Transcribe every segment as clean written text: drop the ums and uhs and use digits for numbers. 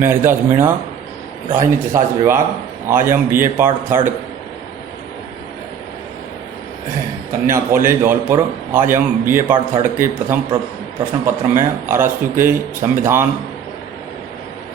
मैं हरिदास मीणा, राजनीति शास्त्र विभाग। आज हम बीए पार्ट थर्ड कन्या कॉलेज धौलपुर। आज हम बीए पार्ट थर्ड के प्रथम प्रश्न पत्र में अरस्तु के संविधान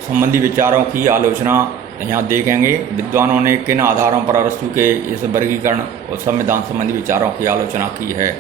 संबंधी विचारों की आलोचना यहाँ देखेंगे। विद्वानों ने किन आधारों पर अरस्तु के इस वर्गीकरण और संविधान संबंधी विचारों की आलोचना की है।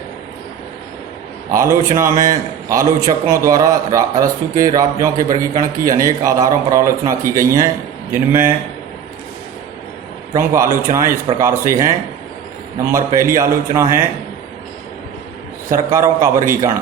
आलोचना में आलोचकों द्वारा अरस्तु के राज्यों के वर्गीकरण की अनेक आधारों पर आलोचना की गई हैं, जिनमें प्रमुख आलोचनाएं इस प्रकार से हैं। नंबर पहली आलोचना है सरकारों का वर्गीकरण।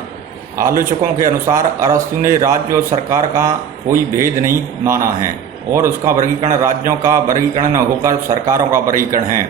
आलोचकों के अनुसार अरस्तु ने राज्य और सरकार का कोई भेद नहीं माना है और उसका वर्गीकरण राज्यों का वर्गीकरण न होकर सरकारों का वर्गीकरण है।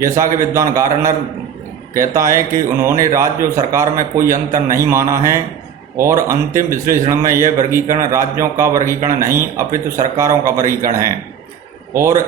जैसा कि विद्वान गार्नर कहता है कि उन्होंने राज्य और सरकार में कोई अंतर नहीं माना है और अंतिम विश्लेषण में यह वर्गीकरण राज्यों का वर्गीकरण नहीं अपितु सरकारों का वर्गीकरण है और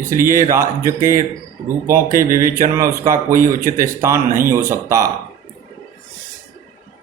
इसलिए राज्य के रूपों के विवेचन में उसका कोई उचित स्थान नहीं हो सकता।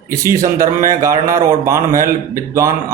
इसी संदर्भ में गार्नर और बानमहल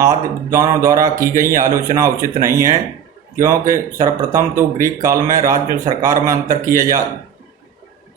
आदि विद्वानों द्वारा की गई आलोचना उचित नहीं है, क्योंकि सर्वप्रथम तो ग्रीक काल में राज्य और सरकार में अंतर किया जा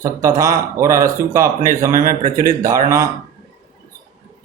सकता था और अरस्तु का अपने समय में प्रचलित धारणा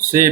से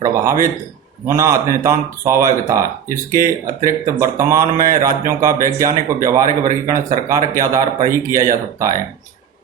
प्रभावित होना नितांत स्वाभाविक था। इसके अतिरिक्त वर्तमान में राज्यों का वैज्ञानिक और व्यावहारिक वर्गीकरण सरकार के आधार पर ही किया जा सकता है।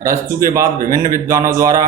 अरस्तु के बाद विभिन्न विद्वानों द्वारा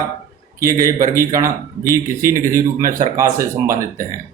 किए गए वर्गीकरण भी किसी न किसी रूप में सरकार से संबंधित हैं।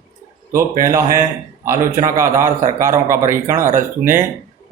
तो पहला है आलोचना का आधार सरकारों का वर्गीकरण। अरस्तु ने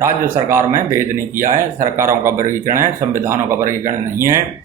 राज्य सरकार में भेद नहीं किया है, सरकारों का वर्गीकरण है, संविधानों का वर्गीकरण नहीं है,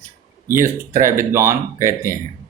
ये इस तरह विद्वान कहते हैं।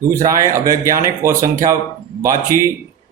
दूसरा है अवैज्ञानिक और संख्यावाची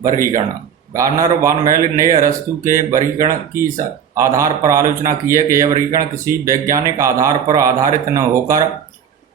वर्गीकरण। गार्नर और बानमहल ने अरस्तु के वर्गीकरण की इस आधार पर आलोचना की है कि यह वर्गीकरण किसी वैज्ञानिक आधार पर आधारित न होकर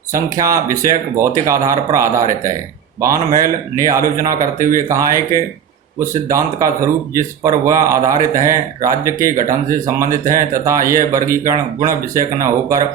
संख्या विषयक भौतिक आधार पर आधारित है। बानमहल ने आलोचना करते हुए कहा है कि उस सिद्धांत का स्वरूप जिस पर वह आधारित है राज्य के गठन से संबंधित है तथा यह वर्गीकरण गुण विषयक न होकर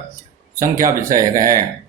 संख्या विषयक है।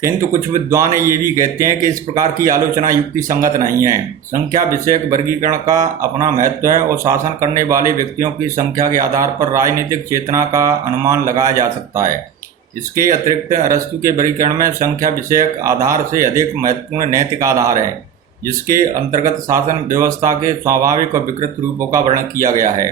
किंतु कुछ विद्वान ये भी कहते हैं कि इस प्रकार की आलोचना युक्ति संगत नहीं है। संख्या विषयक वर्गीकरण का अपना महत्व है और शासन करने वाले व्यक्तियों की संख्या के आधार पर राजनीतिक चेतना का अनुमान लगाया जा सकता है। इसके अतिरिक्त अरस्तु के वर्गीकरण में संख्या विषयक आधार से अधिक महत्वपूर्ण नैतिक आधार है, जिसके अंतर्गत शासन व्यवस्था के स्वाभाविक और विकृत रूपों का वर्णन किया गया है।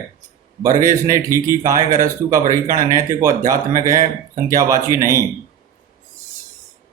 बर्गेस ने ठीक ही कहा है कि अरस्तु का वर्गीकरण नैतिक और आध्यात्मिक है, संख्यावाची नहीं।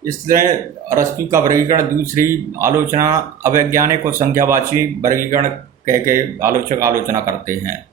इस तरह अरस्तु का वर्गीकरण दूसरी आलोचना अवैज्ञानिक और संख्यावाची वर्गीकरण कह के आलोचक आलोचना करते हैं।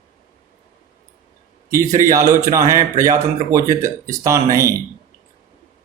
तीसरी आलोचना है प्रजातंत्र को उचित स्थान नहीं।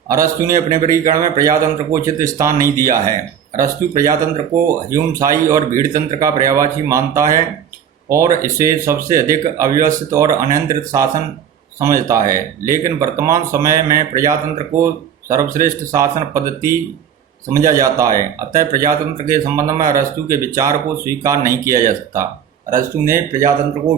अरस्तु ने अपने वर्गीकरण में प्रजातंत्र को उचित स्थान नहीं दिया है। अरस्तु प्रजातंत्र को ह्यूमशाही और भीड़तंत्र का पर्यायवाची मानता है और इसे सबसे अधिक अव्यवस्थित और अनियंत्रित शासन समझता है, लेकिन वर्तमान समय में प्रजातंत्र को सर्वश्रेष्ठ शासन पद्धति समझा जाता है। अतः प्रजातंत्र के संबंध में अरस्तु के विचार को स्वीकार नहीं किया जा सकता। अरस्तु ने प्रजातंत्र को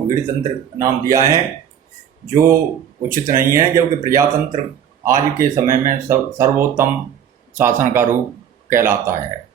भीड़तंत्र नाम दिया है, जो उचित नहीं है, जबकि प्रजातंत्र आज के समय में सर्वोत्तम शासन का रूप कहलाता है।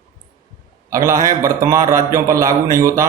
अगला है वर्तमान राज्यों पर लागू नहीं होता।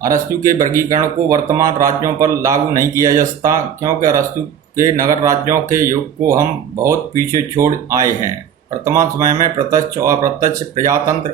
अरस्तु के वर्गीकरण को वर्तमान राज्यों पर लागू नहीं किया जा सकता, क्योंकि अरस्तु के नगर राज्यों के युग को हम बहुत पीछे छोड़ आए हैं। वर्तमान समय में प्रत्यक्ष और अप्रत्यक्ष प्रजातंत्र,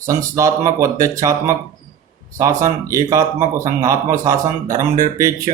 संसदात्मक और अध्यक्षात्मक शासन, एकात्मक और संघात्मक शासन, धर्मनिरपेक्ष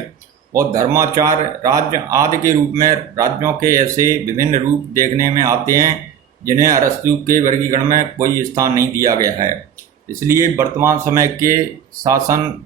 और धर्माचार राज्य आदि के रूप में राज्यों के ऐसे विभिन्न रूप देखने में आते हैं, जिन्हें अरस्तु के वर्गीकरण में कोई स्थान नहीं दिया गया है। इसलिए वर्तमान समय के शासन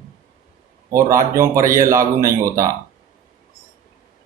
और राज्यों पर यह लागू नहीं होता।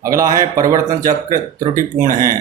अगला है परिवर्तन चक्र त्रुटिपूर्ण है।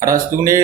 अरस्तु ने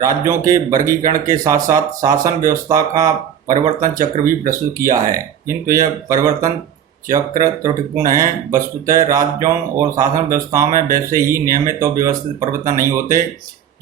राज्यों के वर्गीकरण के साथ साथ शासन व्यवस्था का परिवर्तन चक्र भी प्रस्तुत किया है, किंतु यह परिवर्तन चक्र त्रुटिपूर्ण है। वस्तुतः राज्यों और शासन व्यवस्था में वैसे ही नियमित और व्यवस्थित परिवर्तन नहीं होते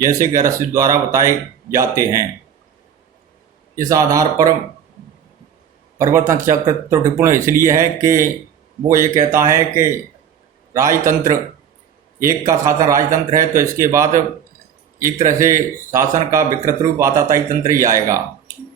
जैसे कि अरस्तु द्वारा बताए जाते हैं। इस आधार पर परिवर्तन चक्र त्रुटिपूर्ण इसलिए है कि वो ये कहता है कि राजतंत्र एक का शासन राजतंत्र है, तो इसके बाद एक तरह से शासन का विकृत रूप आताताई तंत्र ही आएगा।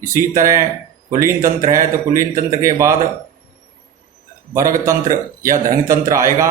इसी तरह कुलीन तंत्र है तो कुलीन तंत्र के बाद वर्ग तंत्र या धनिक तंत्र आएगा,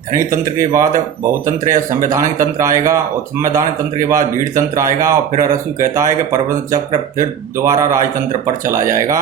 धनिक तंत्र के बाद बहुतंत्र या संवैधानिक तंत्र आएगा, और संवैधानिक तंत्र के बाद भीड़ तंत्र आएगा, और फिर अरस्तु कहता है कि परिवर्तन चक्र फिर दोबारा राजतंत्र पर चला जाएगा।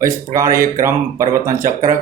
और इस प्रकार ये परिवर्तन चक्र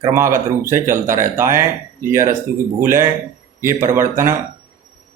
क्रमागत रूप से चलता रहता है। ये अरस्तु की भूल है। ये परिवर्तन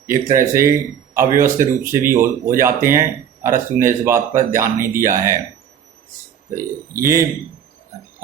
एक तरह से अव्यवस्थित रूप से भी हो जाते हैं। अरस्तु ने इस बात पर ध्यान नहीं दिया है। तो ये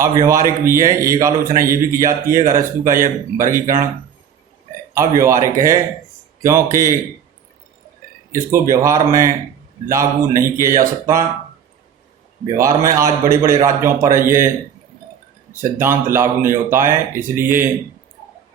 अव्यवहारिक भी है। एक आलोचना ये भी की जाती है कि अरस्तु का यह वर्गीकरण अव्यवहारिक है, क्योंकि इसको व्यवहार में लागू नहीं किया जा सकता। व्यवहार में आज बड़े बड़े राज्यों पर ये सिद्धांत लागू नहीं होता है, इसलिए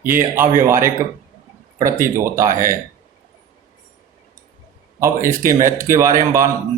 ये अव्यवहारिक प्रतीत होता है। अब इसके महत्व के बारे में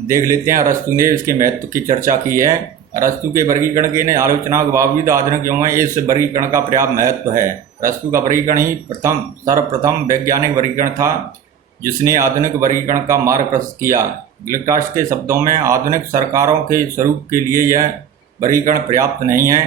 देख लेते हैं। अरस्तु ने इसके महत्व की चर्चा की है। अरस्तु के वर्गीकरण की आलोचना के बावजूद आधुनिक युग में इस वर्गीकरण का पर्याप्त महत्व है। अरस्तु का वर्गीकरण ही सर्वप्रथम वैज्ञानिक वर्गीकरण था, जिसने आधुनिक वर्गीकरण का मार्ग प्रशस्त किया। गिलक्रास्ट के शब्दों में, आधुनिक सरकारों के स्वरूप के लिए यह वर्गीकरण पर्याप्त नहीं है,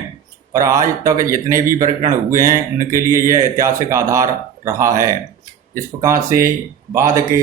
पर आज तक जितने भी वर्गीकरण हुए हैं उनके लिए यह ऐतिहासिक आधार रहा है। इस प्रकार से बाद के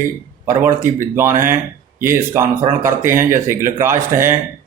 परवर्ती विद्वान हैं ये इसका अनुसरण करते हैं, जैसे गिलक्रास्ट है,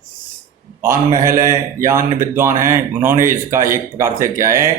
वान महल है या अन्य विद्वान हैं, उन्होंने इसका एक प्रकार से क्या है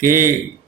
कि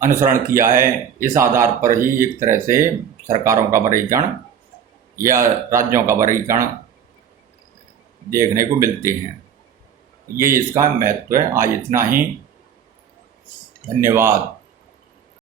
अनुसरण किया है। इस आधार पर ही एक तरह से सरकारों का वर्गीकरण या राज्यों का वर्गीकरण देखने को मिलते हैं। ये इसका महत्व है। आज इतना ही। धन्यवाद।